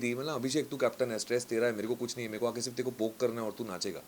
थी, मतलब अभिषेक तू कैप्टन है, स्ट्रेस तेरा है, मेरे को कुछ नहीं है, मेरे को आके सिर्फ तेरे को पोक करना है और तू नाचेगा।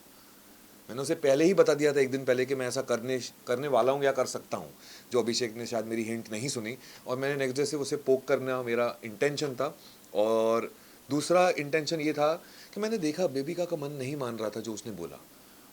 मैंने उसे पहले ही बता दिया था एक दिन पहले कि मैं ऐसा करने वाला हूँ या कर सकता हूँ, जो अभिषेक ने शायद मेरी हिंट नहीं सुनी, और मैंने नेक्स्ट डे से उसे पोक करना मेरा इंटेंशन था। और दूसरा इंटेंशन ये था कि मैंने देखा बेबिका का मन नहीं मान रहा था जो उसने बोला,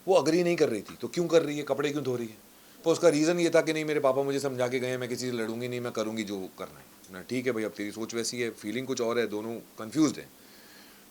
वो अग्री नहीं कर रही थी, तो क्यों कर रही है, कपड़े क्यों धो रही है। तो उसका रीज़न ये था कि नहीं मेरे पापा मुझे समझा के गए, मैं किसी से लड़ूंगी नहीं, मैं करूँगी जो करना है ना। ठीक है भाई, अब तेरी सोच वैसी है, फीलिंग कुछ और है, दोनों कन्फ्यूज हैं,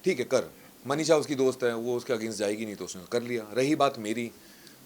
ठीक है कर। मनीषा उसकी दोस्त है, वो उसके अगेंस्ट जाएगी नहीं, तो उसने कर लिया। रही बात मेरी,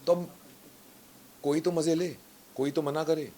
तो अब कोई तो मज़े ले, कोई तो मना करे।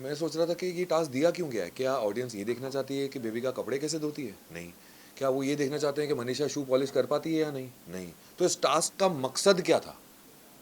मैं सोच रहा था कि ये टास्क दिया क्यों गया है, क्या ऑडियंस ये देखना चाहती है कि बेबिका कपड़े कैसे धोती है, नहीं। क्या वो ये देखना चाहते हैं कि मनीषा शू पॉलिश कर पाती है या नहीं, नहीं। तो इस टास्क का मकसद क्या था,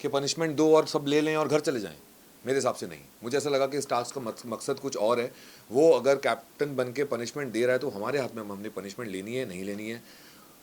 कि पनिशमेंट दो और सब ले लें और घर चले जाएं? मेरे हिसाब से नहीं। मुझे ऐसा लगा कि इस टास्क का मकसद कुछ और है। वो अगर कैप्टन बन के पनिशमेंट दे रहा है तो हमारे हाथ में, हमने पनिशमेंट लेनी है नहीं लेनी है,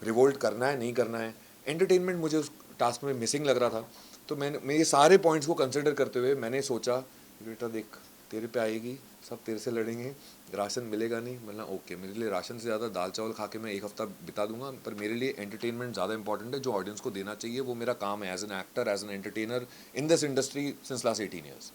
रिवोल्ट करना है नहीं करना है। एंटरटेनमेंट मुझे उस टास्क में मिसिंग लग रहा था। तो मैं ये सारे पॉइंट्स को कंसिडर करते हुए मैंने सोचा, बेटा देख, तेरे पे आएगी, सब तेरे से लड़ेंगे, राशन मिलेगा नहीं, मतलब ओके, मेरे लिए राशन से ज़्यादा दाल चावल खा के मैं एक हफ्ता बिता दूंगा, पर मेरे लिए एंटरटेनमेंट ज़्यादा इंपॉर्टेंट है, जो ऑडियंस को देना चाहिए, वो मेरा काम है as an actor, as an entertainer in this industry since last 18 years.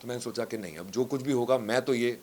तो मैंने सोचा कि नहीं, अब जो कुछ भी होगा मैं तो ये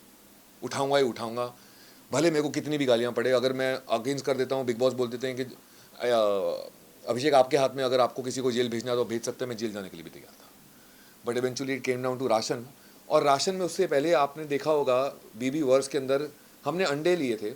उठाऊंगा ही उठाऊंगा, भले मेरे को कितनी भी गालियाँ पड़े। अगर मैं अगेंस्ट कर देता हूँ, बिग बॉस बोल देते हैं कि अभिषेक आपके हाथ में, अगर आपको किसी को जेल भेजना है तो भेज सकते हैं, मैं जेल जाने के लिए भी तैयार था। But eventually it came down to ration. और राशन में उससे पहले आपने देखा होगा बीबी वर्स के अंदर हमने अंडे लिए थे,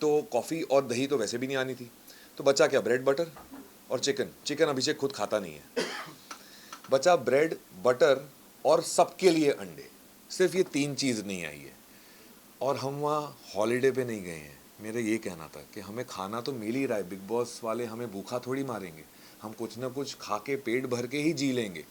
तो कॉफ़ी और दही तो वैसे भी नहीं आनी थी, तो बचा क्या, ब्रेड बटर और चिकन। चिकन अभिषेक खुद खाता नहीं है, बचा ब्रेड बटर और सबके लिए अंडे। सिर्फ ये 3 चीज़ नहीं आई है। और हम वहाँ हॉलीडे पे नहीं गए हैं। मेरा ये कहना था कि हमें खाना तो मिल ही रहा है, बिग बॉस वाले हमें भूखा थोड़ी मारेंगे, हम कुछ ना कुछ खा के पेट भर के ही जी लेंगे।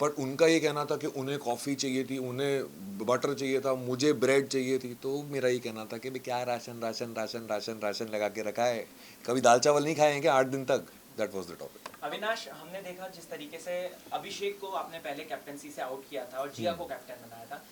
पर उनका ये कहना था कि उन्हें कॉफ़ी चाहिए थी, उन्हें बटर चाहिए था, मुझे ब्रेड चाहिए थी। तो मेरा ये कहना था कि भाई क्या ration ration ration ration ration लगा के रखा है, कभी दाल चावल नहीं खाए हैं क्या 8 दिन तक? That was the topic. Avinash, हमने देखा जिस तरीके से अभिषेक को आपने पहले कैप्टनसी से आउट किया था और जिया को कैप्टन बनाया था,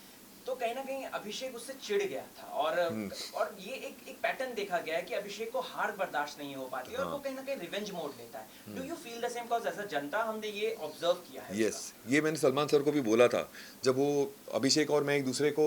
तो कहीं ना कहीं अभिषेक उससे चिढ़ गया था, और ये एक पैटर्न देखा गया है कि अभिषेक को हार बर्दाश्त नहीं हो पाती और वो कहीं ना कहीं रिवेंज मोड लेता है। Do you feel the same? Because as a जनता हमने ये ऑब्जर्व किया है। यस, ये मैंने सलमान सर को भी बोला था, जब वो अभिषेक और मैं एक दूसरे को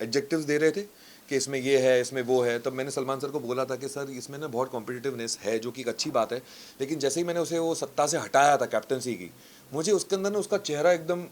एडजेक्टिव्स दे रहे थे कि इसमें ये है, इसमें वो है, तब मैंने सलमान सर को बोला था कि सर इसमें ना बहुत कॉम्पिटिटिवनेस है, जो कि एक अच्छी बात है, लेकिन जैसे ही मैंने उसे वो सत्ता से हटाया था कैप्टनसी की, मुझे उसके अंदर ना उसका चेहरा एकदम,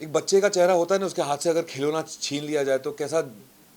एक बच्चे का चेहरा होता है ना, उसके हाथ से अगर खिलौना छीन लिया जाए तो कैसा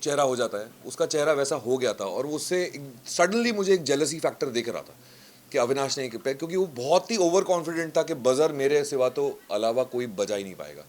चेहरा हो जाता है, उसका चेहरा वैसा हो गया था। और उससे सडनली मुझे एक जेलसी फैक्टर दिख रहा था कि अविनाश नहीं, क्योंकि वो बहुत ही ओवर कॉन्फिडेंट था कि बजर मेरे सिवा तो अलावा कोई बजा ही नहीं पाएगा।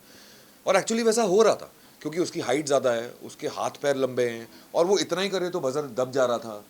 और एक्चुअली वैसा हो रहा था, क्योंकि उसकी हाइट ज़्यादा है, उसके हाथ पैर लंबे हैं, और वो इतना ही करे तो बजर दब जा रहा था।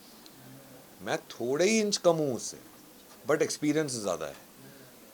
मैं थोड़े ही इंच कम हूँ उससे, बट एक्सपीरियंस ज़्यादा है।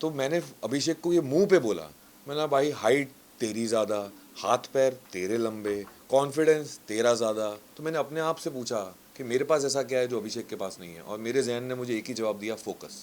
तो मैंने अभिषेक को ये मुंह पे बोला, मैंने भाई हाइट तेरी ज़्यादा, हाथ पैर तेरे लंबे, कॉन्फिडेंस तेरा ज़्यादा। तो मैंने अपने आप से पूछा कि मेरे पास ऐसा क्या है जो अभिषेक के पास नहीं है, और मेरे जहन ने मुझे एक ही जवाब दिया, फोकस।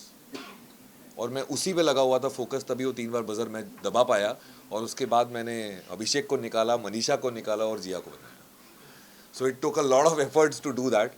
और मैं उसी पे लगा हुआ था, फोकस, तभी वो 3 बार बजर मैं दबा पाया। और उसके बाद मैंने अभिषेक को निकाला, मनीषा को निकाला और जिया को बनाया। So it took a lot of efforts to do that.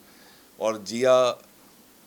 और जिया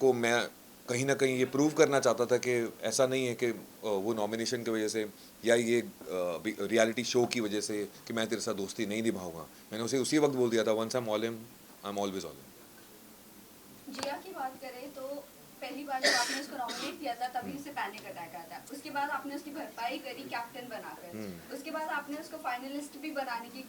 को मैं कहीं ना कहीं ये प्रूव करना चाहता था कि ऐसा नहीं है कि वो नॉमिनेशन की वजह से या ये रियलिटी शो की वजह से कि मैं तेरे साथ दोस्ती नहीं निभाऊंगा। मैंने उसे उसी वक्त बोल दिया था, once I am all in, I am always all in. Jiya की बात करें तो पहली बार जब आपने उसको नॉमिनेट किया था तभी उसे पैनिक अटैक आया था। उसके बाद आपने उसकी भरपाई करी कैप्टन बनाकर। उसके बाद आपने उसको फाइनलिस्ट भी बनाने की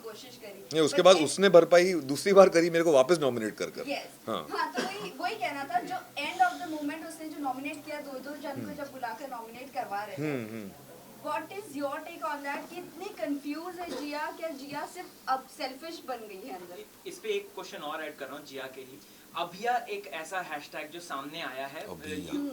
कोशिश करी। नहीं, उसके बाद उसने भरपाई दूसरी बार करी, मेरे को वापस नॉमिनेट कर कर। यस, हाँ, तो वही कहना था, जो एंड ऑफ द मोमेंट उसने जो नॉमिनेट किया, दो जन को जब बुलाकर नॉमिनेट करवा रहे थे, what is your take on that कि इतनी कंफ्यूज है जिया? क्या जिया सिर्फ अब सेल्फिश बन गई है अंदर? इस पे एक क्वेश्चन और ऐड कर रहा हूँ जिया के ही। अभिया एक ऐसा हैशटैग जो सामने आया है,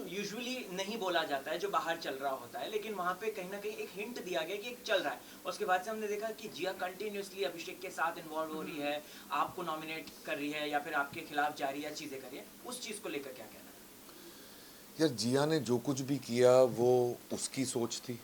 यूजुअली नहीं बोला जाता है जो बाहर चल रहा होता है, लेकिन वहां पे कहीं ना कहीं एक हिंट दिया गया कि एक चल रहा है। उसके बाद से हमने देखा कि जिया कंटिन्यूसली अभिषेक के साथ इन्वॉल्व हो रही है, आपको नॉमिनेट कर रही है या फिर आपके खिलाफ जा रही है, चीजें कर रही है। उस चीज को लेकर क्या कहना है? यार, जिया ने जो कुछ भी किया वो उसकी सोच थी,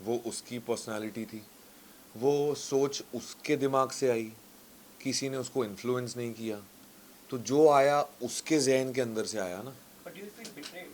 वो उसकी पर्सनालिटी थी, वो सोच उसके दिमाग से आई, किसी ने उसको इन्फ्लुएंस नहीं किया। तो जो आया उसके जहन के अंदर से आया ना, But you feel betrayed.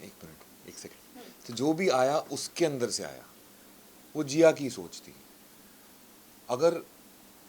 एक मिनट, एक सेकंड, तो जो भी आया उसके अंदर से आया, वो जिया की सोच थी। अगर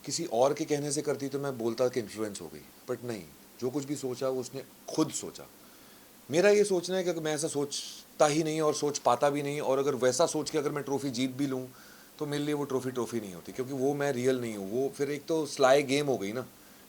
किसी और के कहने से करती तो मैं बोलता कि इन्फ्लुएंस हो गई, बट नहीं, जो कुछ भी सोचा वो उसने खुद सोचा। मेरा ये सोचना है कि अगर मैं ऐसा सोचता ही नहीं और सोच पाता भी नहीं, और अगर वैसा सोच के अगर मैं ट्रॉफी जीत भी लूँ तो मेरे लिए वो ट्रॉफी नहीं होती, क्योंकि वो मैं रियल नहीं हूँ। वो फिर एक तो स्लाई गेम हो गई ना,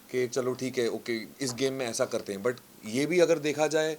कि चलो ठीक है, ओके इस गेम में ऐसा करते हैं। बट ये भी अगर देखा जाए,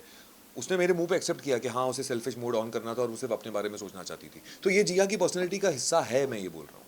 उसने मेरे मुंह पे एक्सेप्ट किया कि हाँ उसे सेल्फिश मोड ऑन करना था और उसे अपने बारे में सोचना चाहती थी। तो ये जिया की पर्सनैलिटी का हिस्सा है, मैं ये बोल रहा हूँ।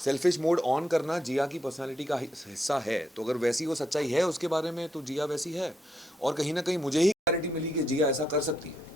सेल्फिश मोड ऑन करना जिया की पर्सनालिटी का हिस्सा है। तो अगर वैसी वो सच्चाई है उसके बारे में, तो जिया वैसी है। और कहीं ना कहीं मुझे ही क्लैरिटी मिली कि जिया ऐसा कर सकती है,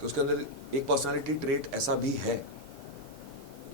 कि उसके अंदर एक पर्सनालिटी ट्रेट ऐसा भी है।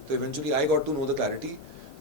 तो eventually I got to know the clarity.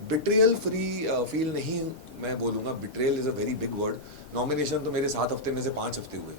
Betrayal free feel नहीं मैं बोलूँगा, betrayal is a very big word. Nomination तो मेरे 7 हफ्ते में से 5 हफ्ते हुए।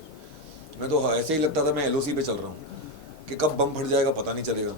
मैं तो ऐसे ही लगता था मैं एलओसी पे चल रहा हूँ कि कब बम फट जाएगा पता नहीं चलेगा,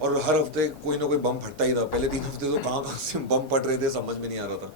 और हर हफ्ते कोई ना कोई बम फटता ही था। पहले 3 हफ्ते तो कहाँ से बम फट रहे थे समझ में नहीं आ रहा था।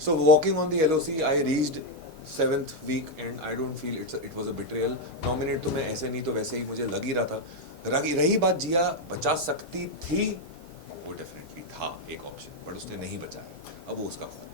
So walking on the LOC I reached 7th week and I don't feel it was a betrayal. Nominate तो मैं ऐसे नहीं तो वैसे ही मुझे लग ही रहा था। रही बात जिया बचा सकती थी, वो डेफिनेटली था एक ऑप्शन, बट उसने नहीं बचाया। अब वो उसका फायदा।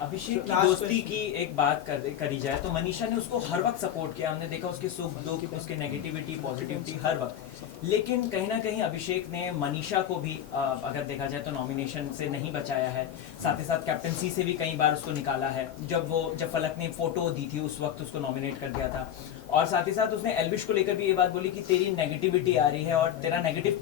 अभिषेक So, की last दोस्ती question. की एक बात करी जाए तो मनीषा ने उसको हर वक्त सपोर्ट किया। हमने देखा उसके सुख दुख, उसके नेगेटिविटी पॉजिटिविटी हर वक्त। लेकिन कहीं ना कहीं अभिषेक ने मनीषा को भी अगर देखा जाए तो नॉमिनेशन से नहीं बचाया है। साथ ही साथ कैप्टनसी से भी कई बार उसको निकाला है। जब फलक ने फोटो दी थी उस वक्त उसको नॉमिनेट कर दिया था। और साथ ही साथ उसने एल्विश को लेकर भी ये बात बोली कि तेरी नेगेटिविटी आ रही है और तेरा नेगेटिव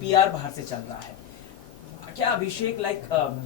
पीआर बाहर से चल रहा है। क्या अभिषेक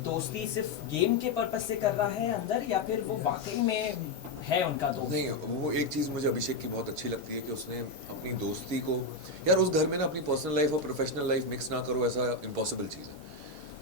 दोस्ती सिर्फ गेम के पर्पस से कर रहा है अंदर, या फिर वो वाकई में है उनका दोस्त? नहीं, वो एक चीज़ मुझे अभिषेक की बहुत अच्छी लगती है कि उसने अपनी दोस्ती को, यार उस घर में ना अपनी पर्सनल लाइफ और प्रोफेशनल लाइफ मिक्स ना करो, ऐसा इम्पॉसिबल चीज़ है।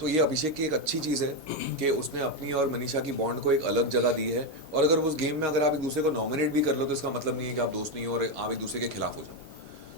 तो ये अभिषेक की एक अच्छी चीज़ है कि उसने अपनी और मनीषा की बॉन्ड को एक अलग जगह दी है। और अगर उस गेम में अगर आप एक दूसरे को नॉमिनेट भी कर लो तो इसका मतलब नहीं है कि आप दोस्त नहीं हो और आप एक दूसरे के खिलाफ हो जाओ।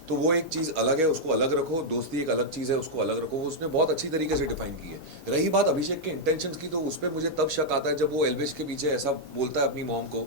तो वो एक चीज़ अलग है, उसको अलग रखो। दोस्ती एक अलग चीज़ है, उसको अलग रखो। वो उसने बहुत अच्छी तरीके से डिफाइन की है। रही बात अभिषेक के इंटेंशंस की, तो उस पर मुझे तब शक आता है जब वो एल्विश के पीछे ऐसा बोलता है अपनी मॉम को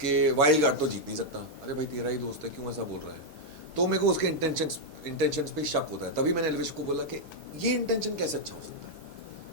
कि वाइल्ड कार्ड तो जीत नहीं सकता। अरे भाई तेरा ही दोस्त है, क्यों ऐसा बोल रहा है? तो मेरे को उसके इंटेंशंस पे शक होता है। तभी मैंने एल्विश को बोला कि ये इंटेंशन कैसे अच्छा हो सकता है,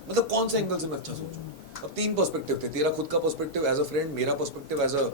मतलब कौन से एंगल से मैं अच्छा सोचूं। अब 3 पर्सपेक्टिव थे, तेरा खुद का पर्सपेक्टिव एज अ फ्रेंड, मेरा पर्सपेक्टिव एज अ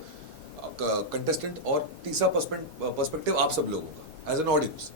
कंटेस्टेंट, और तीसरा पर्सपेक्टिव आप सब लोगों का एज एन ऑडियंस।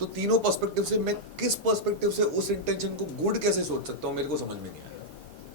तो तीनों पर्सपेक्टिव से मैं किस पर्सपेक्टिव से उस इंटेंशन को गुड कैसे सोच सकता हूँ, मेरे को समझ में नहीं आया।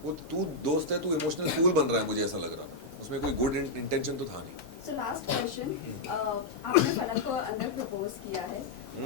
वो तू दोस्त है, तू इमोशनल फूल बन रहा है, मुझे ऐसा लग रहा था। उसमें कोई गुड इंटेंशन तो था नहीं। So last question, आपने फलक को अंदर प्रपोज किया है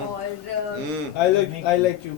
और I like you.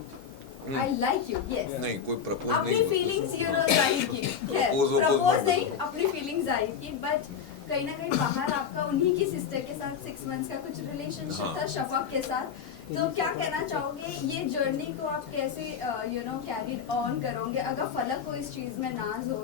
I like you, yes. नहीं, कोई प्रपोज अपनी नहीं हुआ। फीलिंग्स जाहिर की, प्रपोज नहीं, अपनी फीलिंग्स जाहिर की, बट कहीं ना कहीं बाहर आपका उन्हीं की सिस्टर के साथ 6 मंथ्स का कुछ रिलेशनशिप हाँ। था शफक के साथ। तो क्या कहना चाहोगे, ये जर्नी को आप कैसे कैरी ऑन करोगे अगर फलक को इस चीज में नाज हो,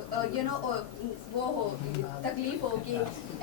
वो हो, तकलीफ हो कि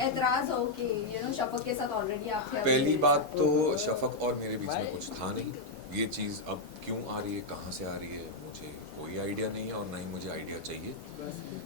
एतराज हो कि शफक के साथ ऑलरेडी आप पहली बात तो शफक और मेरे बीच में कुछ था नहीं। ये चीज़ अब क्यों आ रही है, कहाँ से आ रही है, मुझे कोई आइडिया नहीं है और ना ही मुझे आइडिया चाहिए,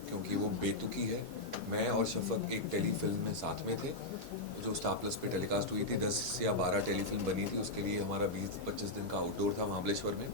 क्योंकि वो बेतुकी है। मैं और शफक एक टेलीफिल्म में साथ में थे जो स्टार प्लस पे टेलीकास्ट हुई थी। 10 या 12 टेलीफिल्म बनी थी, उसके लिए हमारा 20-25 दिन का आउटडोर था महाबलेश्वर में।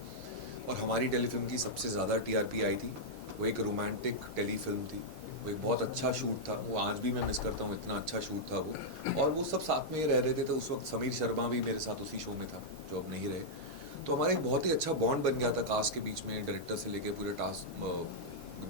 और हमारी टेलीफिल्म की सबसे ज़्यादा टीआरपी आई थी। वो एक रोमांटिक टेलीफिल्म थी, वो एक बहुत अच्छा शूट था। वो आज भी मैं मिस करता हूँ, इतना अच्छा शूट था वो। और वो सब साथ में ही रह रहे थे। तो उस वक्त समीर शर्मा भी मेरे साथ उसी शो में था, जो अब नहीं रहे। तो हमारा एक बहुत ही अच्छा बॉन्ड बन गया था कास्ट के बीच में, डायरेक्टर से लेके पूरे टास्क,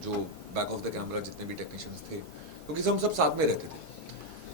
जो बैक ऑफ द कैमरा जितने भी टेक्नीशियंस थे, क्योंकि हम सब साथ में रहते थे।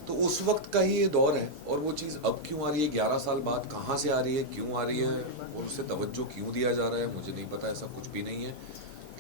तो उस वक्त का ही ये दौर है। और वो चीज़ अब क्यों आ रही है 11 साल बाद, कहाँ से आ रही है, क्यों आ रही है, और उससे तवज्जो क्यों दिया जा रहा है, मुझे नहीं पता। ऐसा कुछ भी नहीं है।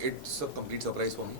It's a complete surprise for me.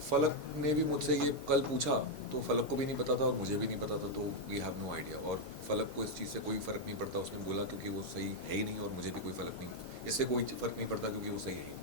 फलक ने भी मुझसे ये कल पूछा, तो फलक को भी नहीं पता था और मुझे भी नहीं पता था। तो वी हैव नो आइडिया। और फलक को इस चीज़ से कोई फ़र्क नहीं पड़ता, उसने बोला, क्योंकि वो सही है ही नहीं। और मुझे भी कोई फ़र्क नहीं, इससे कोई फ़र्क नहीं पड़ता क्योंकि वो सही है ही नहीं।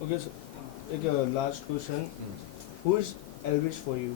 Okay, so एक last question. Who is Elvish for you?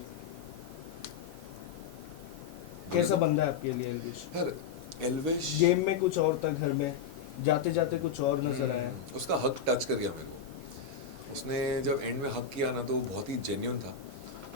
कैसा बंदा है आपके लिए एल्विश? यार एल्विश गेम में कुछ और था, घर में जाते जाते कुछ और नजर आया। उसका हक टच कर गया मेरे को। उसने जब एंड में हक किया ना, तो वो बहुत ही जेन्युइन था।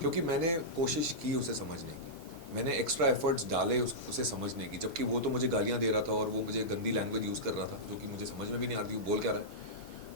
क्योंकि मैंने कोशिश की उसे समझने की, मैंने एक्स्ट्रा एफर्ट्स डाले उसे समझने की, जबकि वो तो मुझे गालियां दे रहा था और वो मुझे गंदी लैंग्वेज यूज़ कर रहा था जो कि मुझे समझ में भी नहीं आ रही थी वो बोल क्या रहा है।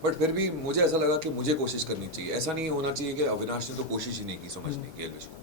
बट फिर भी मुझे ऐसा लगा कि मुझे कोशिश करनी चाहिए, ऐसा नहीं होना चाहिए कि अविनाश ने तो कोशिश ही नहीं की समझने की एल्विश को।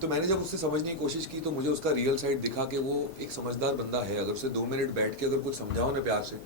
तो मैंने जब उससे समझने की कोशिश की तो मुझे उसका रियल साइड दिखा कि वो एक समझदार बंदा है। अगर उसे 2 मिनट बैठ के अगर कुछ समझाओ ना प्यार से,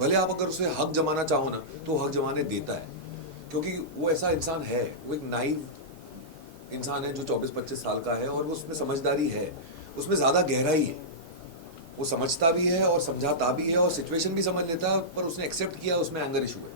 भले आप अगर उसे हक जमाना चाहो ना तो वो हक जमाने देता है, क्योंकि वो ऐसा इंसान है, वो एक नाइव इंसान है जो 24-25 साल का है और वो उसमें समझदारी है, उसमें ज़्यादा गहराई है, वो समझता भी है और समझाता भी है और सिचुएशन भी समझ लेता है। पर उसने एक्सेप्ट किया उसमें एंगर इशू है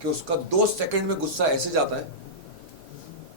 कि उसका 2 सेकंड में गुस्सा ऐसे जाता है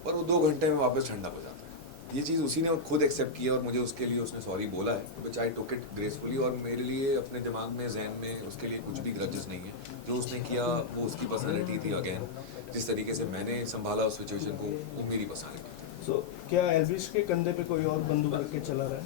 पर वो 2 घंटे में वापस ठंडा हो जाता है। ये चीज़ उसी ने खुद एक्सेप्ट किया और मुझे उसके लिए उसने सॉरी बोला है, विच आई टुक इट ग्रेसफुली। और मेरे लिए अपने दिमाग में जहन में उसके लिए कुछ भी ग्रजेस नहीं है। जो उसने किया वो उसकी पर्सनैलिटी थी। अगेन जिस तरीके से मैंने संभाला उस सिचुएशन को वो मेरी पर्सनैलिटी थी। सो क्या एल्विश के कंधे पे कोई और बंदूक रख के चला रहा है,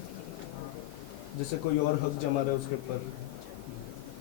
जैसे कोई और हक जमा रहा है उसके ऊपर?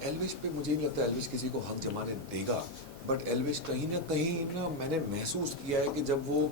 एल्विश पे मुझे नहीं लगता एल्विश किसी को हक जमाने देगा, बट एल्विश कहीं ना मैंने महसूस किया है कि जब वो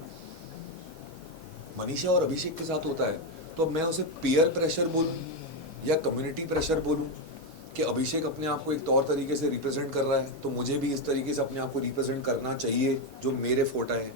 मनीषा और अभिषेक के साथ होता है तो अब मैं उसे पीयर प्रेशर बोलूं या कम्युनिटी प्रेशर बोलूं कि अभिषेक अपने आप को एक तौर तरीके से रिप्रेजेंट कर रहा है तो मुझे भी इस तरीके से अपने आप को रिप्रेजेंट करना चाहिए जो मेरे फोटा है।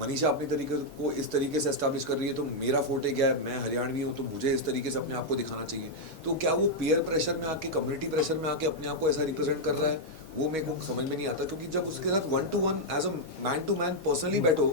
मनीषा अपने तरीके को इस तरीके से एस्टैब्लिश कर रही है तो मेरा फोटे क्या है, मैं हरियाणवी हूँ तो मुझे इस तरीके से अपने आप को दिखाना चाहिए। तो क्या वो पीयर प्रेशर में आके कम्युनिटी प्रेशर में आके अपने आप को ऐसा रिप्रेजेंट कर रहा है, वो मेरे को समझ में नहीं आता। क्योंकि जब उसके साथ 1-to-1 as a man to man personally बैठो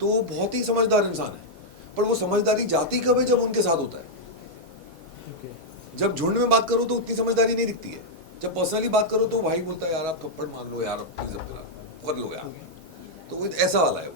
तो वो बहुत ही समझदार इंसान है, पर वो समझदारी जाती कब है, जब उनके साथ होता है। जब झुंड में बात करो तो उतनी समझदारी नहीं दिखती है, जब पर्सनली बात करो तो भाई बोलता है यार आप थप्पड़ मार लो यार, आप प्लीज कर लो यार। तो वो ऐसा वाला है वो।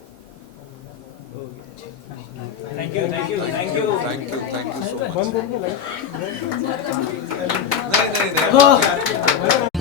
Thank you thank you thank you thank you so much. बंद करके लाइट नहीं